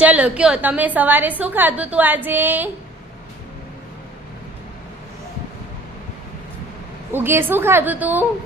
ચલો કયો તમે સવારે શું ખાધું તું આજે? ઉગે શું ખાધું તું?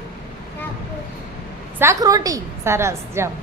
શાક રોટી. સરસ. જાઓ.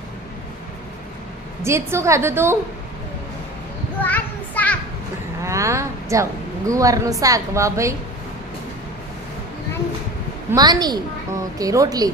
જીત શું ખાધું તું? હા જાઓ. ગુવારનું શાક. વાહ ભાઈ. માની. ઓકે. રોટલી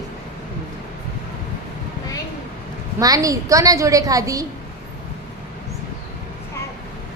માની કોના જોડે ખાધી?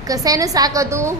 કસાયનું શાક હતું?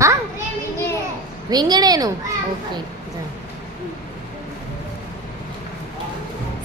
હા રીંગણેનું. ઓકે.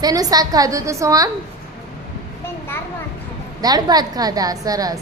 શેનું શાક ખાધું તું સોહમ? દાળ ભાત ખાધા. સરસ.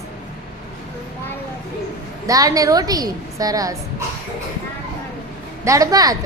દાળ ને રોટી. સરસ. દાળ ભાત.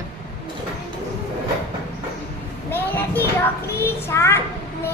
રોટલી શાક ને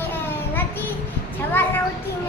નથી સવારના ઉઠીને